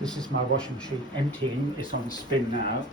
This is my washing machine emptying. It's on spin now,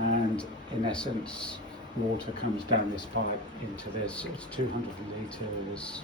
and in essence water comes down this pipe into this. It's 200 litres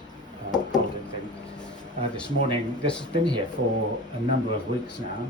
holding thing. This morning, this has been here for a number of weeks now.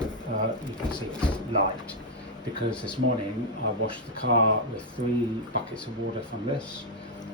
You can see it's light because this morning I washed the car with 3 buckets of water from this.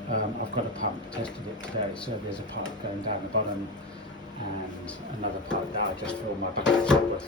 I've got a pump, tested it today, so there's a pipe going down the bottom and another pipe that I just fill my buckets up with.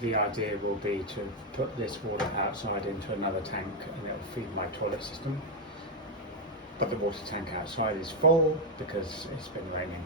The idea will be to put this water outside into another tank and it will feed my toilet system. But the water tank outside is full because it's been raining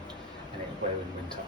and we're in winter.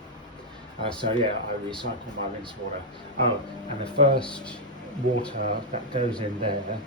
So yeah, I recycle my rinse water. Oh, and the first water that goes in there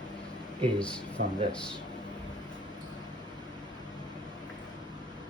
is from this.